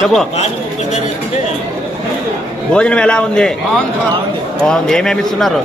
చెప్పు భోజనం ఎలా ఉంది? బాగుంది. ఏమేమి ఇస్తున్నారు?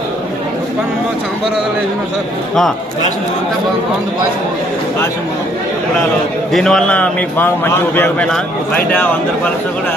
దీనివల్ల మీకు బాగా మంచి ఉపయోగమైన బయట 100 రూపాయలతో కూడా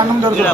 అన్నం దొరుకుతుంది.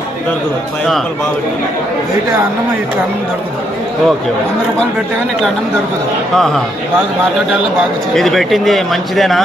బయట అన్నం ఇట్లా అన్నం దొరుకుతుంది. ఓకే 100 రూపాయలు పెట్టే కానీ ఇట్లా అన్నం దొరుకుతుంది. బాగా మార్కెట్లో బాగా ఇది పెట్టింది మంచిదేనా?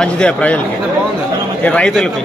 మంచిదే ప్రజలకి, రైతులకి.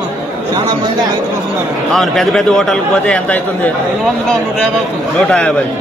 అవును, పెద్ద పెద్ద హోటల్కి పోతే ఎంత అవుతుంది? 150.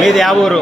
మీది ఆ ఊరు?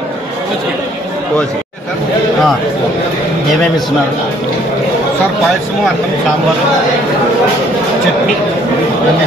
కోసి. ఏమేమి ఇస్తున్నారు సార్? పాయసము, అన్నం, సాంబారు, చట్నీ అన్నీ.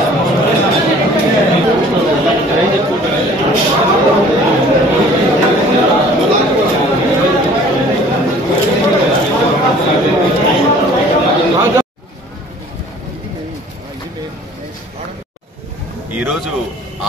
ఈరోజు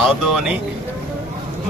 ఆదోని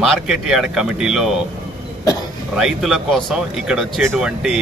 మార్కెట్ యార్డ్ కమిటీలో రైతుల కోసం ఇక్కడ వచ్చేటువంటి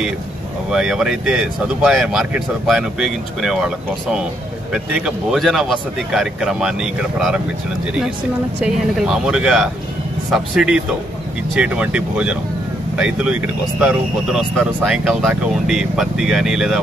ఎవరైతే మార్కెట్ సదుపాయాన్ని ఉపయోగించుకునే వాళ్ళ కోసం ప్రత్యేక భోజన వసతి కార్యక్రమాన్ని ఇక్కడ ప్రారంభించడం జరిగింది. మామూలుగా సబ్సిడీతో ఇచ్చేటువంటి భోజనం రైతులు ఇక్కడికి వస్తారు, పొద్దున వస్తారు, సాయంకాలం దాకా ఉండి పత్తి కానీ లేదా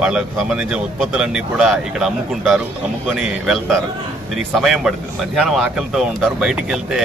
వాళ్ళకు సంబంధించిన ఉత్పత్తులన్నీ కూడా ఇక్కడ అమ్ముకొని వెళ్తారు. దీనికి సమయం పడుతుంది. మధ్యాహ్నం ఆకలితో ఉంటారు. బయటికి వెళ్తే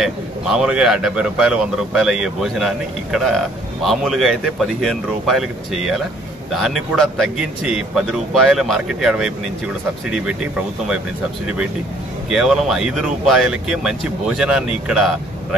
మామూలుగా 70 రూపాయలు 100 రూపాయలు అయ్యే భోజనాన్ని ఇక్కడ మామూలుగా అయితే 15 రూపాయలకి చేయాలి. దాన్ని కూడా తగ్గించి 10 రూపాయల మార్కెట్ యార్డ్ వైపు నుంచి కూడా సబ్సిడీ పెట్టి, ప్రభుత్వం వైపు నుంచి సబ్సిడీ పెట్టి కేవలం 5 రూపాయలకే మంచి భోజనాన్ని ఇక్కడ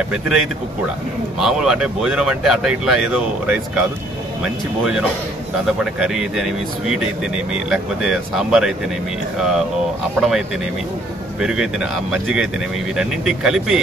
ప్రతి రైతుకు కూడా, మామూలు అంటే భోజనం అంటే అట్ట ఇట్లా ఏదో రైస్ కాదు, మంచి భోజనం, దాంతోపాటు కర్రీ అయితేనేమి, స్వీట్ అయితేనేమి, లేకపోతే సాంబార్ అయితేనేమి, అప్పడం అయితేనేమి, పెరుగు అయితేనే, మజ్జిగ అయితేనేమి, వీటన్నింటికి కలిపి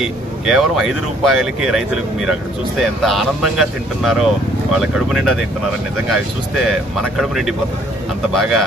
కేవలం 5 రూపాయలకే రైతులకు మీరు అక్కడ చూస్తే ఎంత ఆనందంగా తింటున్నారో, వాళ్ళ కడుపు నిండా తింటున్నారో, నిజంగా అవి చూస్తే మన కడుపు నిండిపోతుంది. అంత బాగా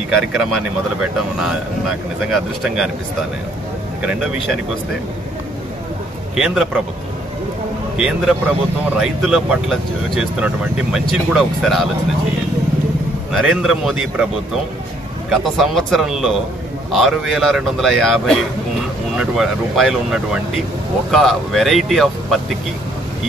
ఈ కార్యక్రమాన్ని మొదలు పెట్టడం నాకు నిజంగా అదృష్టంగా అనిపిస్తాను నేను. ఇక రెండో విషయానికి వస్తే, కేంద్ర ప్రభుత్వం రైతుల పట్ల చేస్తున్నటువంటి మంచిని కూడా ఒకసారి ఆలోచన చేయండి. నరేంద్ర మోదీ ప్రభుత్వం గత సంవత్సరంలో 6,250 రూపాయలు ఉన్నటువంటి ఒక వెరైటీ ఆఫ్ పత్తికి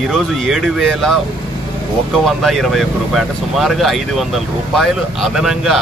ఈరోజు 7,121 రూపాయలు, అంటే సుమారుగా 500 రూపాయలు అదనంగా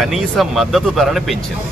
కనీస మద్దతు ధరను పెంచింది.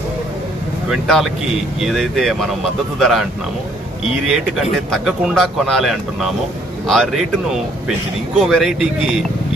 క్వింటాల్కి ఏదైతే మనం మద్దతు ధర అంటున్నామో, ఈ రేటు కంటే తగ్గకుండా కొనాలి అంటున్నామో ఆ రేటును పెంచింది. ఇంకో వెరైటీకి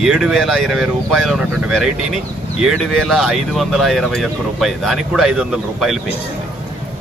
7,020 రూపాయలు ఉన్నటువంటి వెరైటీని 7,521 రూపాయలు, దానికి కూడా 500 రూపాయలు పెంచింది.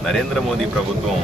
నరేంద్ర మోదీ ప్రభుత్వం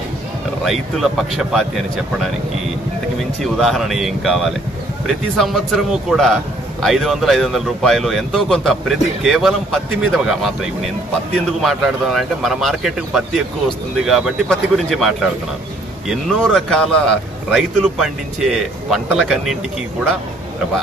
రైతుల పక్షపాతి అని చెప్పడానికి ఇంతకు మించి ఉదాహరణ ఏం కావాలి? ప్రతి సంవత్సరము కూడా 500 రూపాయలు ఎంతో కొంత కేవలం పత్తి మీద మాత్రం. ఇప్పుడు నేను పత్తి ఎందుకు మాట్లాడుతున్నానంటే, మన మార్కెట్కు పత్తి ఎక్కువ వస్తుంది కాబట్టి పత్తి గురించి మాట్లాడుతున్నాను. ఎన్నో రకాల రైతులు పండించే పంటలకన్నింటికీ కూడా,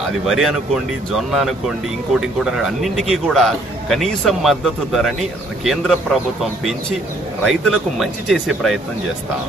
అది వరి అనుకోండి, జొన్న అనుకోండి, ఇంకోటి అన్నింటికీ కూడా కనీస మద్దతు ధరని కేంద్ర ప్రభుత్వం పెంచి రైతులకు మంచి చేసే ప్రయత్నం చేస్తాం.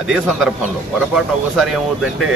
అదే సందర్భంలో పొరపాటు ఒకసారి ఏమవుతుందంటే,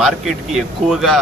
మార్కెట్కి ఎక్కువగా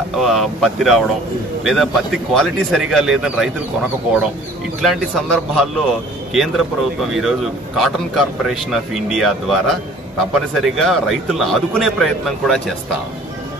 పత్తి రావడం, లేదా పత్తి క్వాలిటీ సరిగా లేదని రైతులు కొనకపోవడం, ఇట్లాంటి సందర్భాల్లో కేంద్ర ప్రభుత్వం ఈరోజు కాటన్ కార్పొరేషన్ ఆఫ్ ఇండియా ద్వారా తప్పనిసరిగా రైతులను ఆదుకునే ప్రయత్నం కూడా చేస్తాం.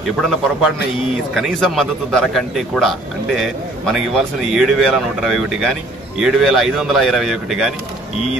ఎప్పుడన్నా పొరపాటున ఈ కనీస మద్దతు ధర కంటే కూడా, అంటే మనకి ఇవ్వాల్సిన 7,121 కానీ 7,521 కానీ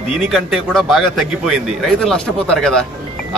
దీనికంటే కూడా బాగా తగ్గిపోయింది. రైతులు నష్టపోతారు కదా.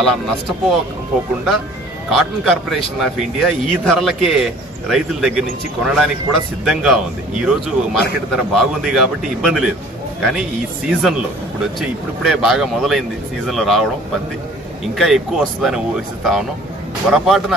అలా నష్టపోకుండా కాటన్ కార్పొరేషన్ ఆఫ్ ఇండియా ఈ ధరలకే రైతుల దగ్గర నుంచి కొనడానికి కూడా సిద్ధంగా ఉంది. ఈ రోజు మార్కెట్ ధర బాగుంది కాబట్టి ఇబ్బంది లేదు. కానీ ఈ సీజన్లో ఇప్పుడిప్పుడే బాగా మొదలైంది సీజన్లో రావడం పత్తి, ఇంకా ఎక్కువ వస్తుందని ఊహిస్తా ఉన్నాం. పొరపాటున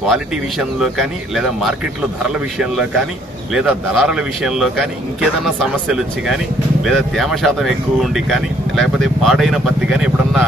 క్వాలిటీ విషయంలో కానీ, లేదా మార్కెట్లో ధరల విషయంలో కానీ, లేదా దళారుల విషయంలో కానీ ఇంకేదన్నా సమస్యలు వచ్చి కానీ, లేదా తేమ శాతం ఎక్కువ ఉండి కానీ, లేకపోతే పాడైన పత్తి కానీ ఎప్పుడన్నా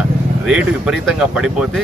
రేటు విపరీతంగా పడిపోతే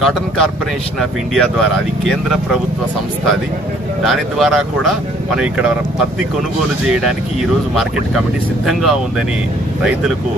కాటన్ కార్పొరేషన్ ఆఫ్ ఇండియా ద్వారా, అది కేంద్ర ప్రభుత్వ సంస్థ, అది దాని ద్వారా కూడా మనం ఇక్కడ పత్తి కొనుగోలు చేయడానికి ఈరోజు మార్కెట్ కమిటీ సిద్ధంగా ఉందని రైతులకు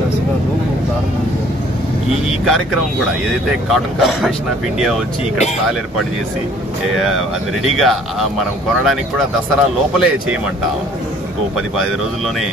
ఈ కార్యక్రమం కూడా, ఏదైతే కాటన్ కార్పొరేషన్ ఆఫ్ ఇండియా వచ్చి ఇక్కడ స్టాల్ ఏర్పాటు చేసి అది రెడీగా మనం కొనడానికి కూడా దసరా లోపలే చేయమంటాం. ఇంకో 10-15 రోజుల్లోనే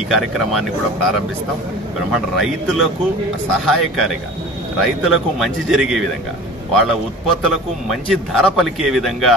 ఈ కార్యక్రమాన్ని కూడా ప్రారంభిస్తాం. బ్రహ్మాండ రైతులకు సహాయకారిగా, రైతులకు మంచి జరిగే విధంగా, వాళ్ళ ఉత్పత్తులకు మంచి ధర పలికే విధంగా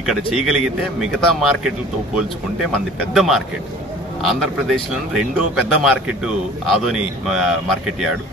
ఇక్కడ చేయగలిగితే మిగతా మార్కెట్లతో పోల్చుకుంటే మనది పెద్ద మార్కెట్. ఆంధ్రప్రదేశ్లోని 2వ పెద్ద మార్కెట్ ఆదోని మార్కెట్ యార్డు.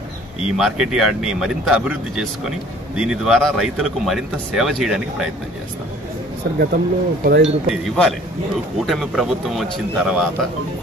ఈ మార్కెట్ యార్డ్ని మరింత అభివృద్ధి చేసుకుని దీని ద్వారా రైతులకు మరింత సేవ చేయడానికి ప్రయత్నం చేస్తాం. సార్, గతంలో 15 రూపాయలు ఇవ్వాలి. కూటమి ప్రభుత్వం వచ్చిన తర్వాత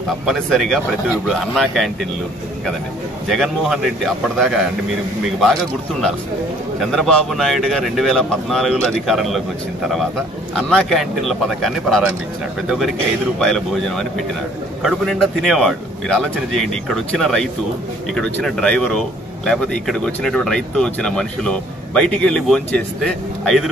తప్పనిసరిగా ఇప్పుడు అన్నా క్యాంటీన్లు కదండి. జగన్మోహన్ రెడ్డి అప్పటిదాకా, అంటే మీకు బాగా గుర్తుండాలి సార్, చంద్రబాబు నాయుడు గారు 2014లో అధికారంలోకి వచ్చిన తర్వాత అన్నా క్యాంటీన్ల పథకాన్ని ప్రారంభించినాడు. ప్రతి ఒక్కరికి 5 రూపాయల భోజనం అని పెట్టినాడు. కడుపు నిండా తినేవాళ్ళు. మీరు ఆలోచన చేయండి, ఇక్కడ వచ్చిన రైతు, ఇక్కడ వచ్చిన డ్రైవరు, లేకపోతే ఇక్కడికి వచ్చినటువంటి రైతుతో వచ్చిన మనుషులు బయటికి వెళ్లి భోజనం చేస్తే 5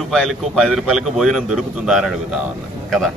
రూపాయలకు 10 రూపాయలకు భోజనం దొరుకుతుందా అని అడుగుతా ఉన్నా కదా.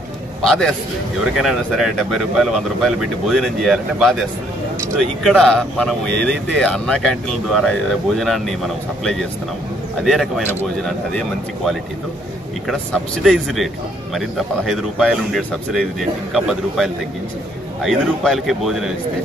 బాధేస్తుంది. ఎవరికైనా సరే 70 రూపాయలు 100 రూపాయలు పెట్టి భోజనం చేయాలంటే బాధేస్తుంది. సో ఇక్కడ మనం ఏదైతే అన్నా క్యాంటీన్ల ద్వారా భోజనాన్ని మనం సప్లై చేస్తున్నాం, అదే రకమైన భోజనాన్ని అదే మంచి క్వాలిటీతో ఇక్కడ సబ్సిడైజ్ రేట్లు మరింత 15 రూపాయలు ఉండే సబ్సిడైజ్ రేట్ ఇంకా 10 రూపాయలు తగ్గించి 5 రూపాయలకే భోజనం ఇస్తే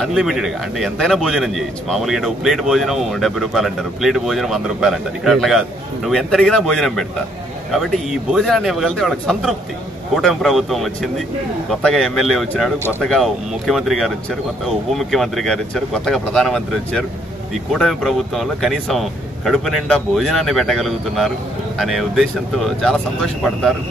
అన్లిమిటెడ్గా, అంటే ఎంతైనా భోజనం చేయొచ్చు. మామూలుగా ప్లేట్ భోజనం 70 రూపాయలు అంటారు, ప్లేట్ భోజనం 100 రూపాయలు అంటారు. ఇక్కడ అట్లా కాదు, నువ్వు ఎంత అడిగినా భోజనం పెడతారు. కాబట్టి ఈ భోజనాన్ని ఇవ్వగలిగితే వాళ్ళకి సంతృప్తి. కూటమి ప్రభుత్వం వచ్చింది, కొత్తగా ఎమ్మెల్యే వచ్చినాడు, కొత్తగా ముఖ్యమంత్రి గారు వచ్చారు, కొత్తగా ఉప ముఖ్యమంత్రి గారు వచ్చారు, కొత్తగా ప్రధానమంత్రి వచ్చారు. ఈ కూటమి ప్రభుత్వంలో కనీసం కడుపు నిండా భోజనాన్ని పెట్టగలుగుతున్నారు అనే ఉద్దేశంతో చాలా సంతోషపడతారు.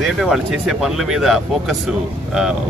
అదేంటే వాళ్ళు చేసే పనుల మీద ఫోకస్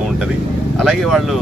ఉంటుంది. అలాగే వాళ్ళు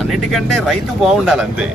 అన్నిటికంటే రైతు బాగుండాలి, అంతే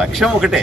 లక్ష్యం ఒకటే,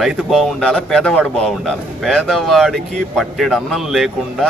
రైతు బాగుండాలా, పేదవాడు బాగుండాలి. పేదవాడికి పట్టెడు అన్నం లేకుండా,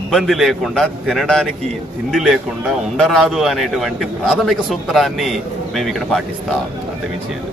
ఇబ్బంది లేకుండా, తినడానికి తిండి లేకుండా ఉండరాదు అనేటువంటి ప్రాథమిక సూత్రాన్ని మేము ఇక్కడ పాటిస్తాం. అంతమించేది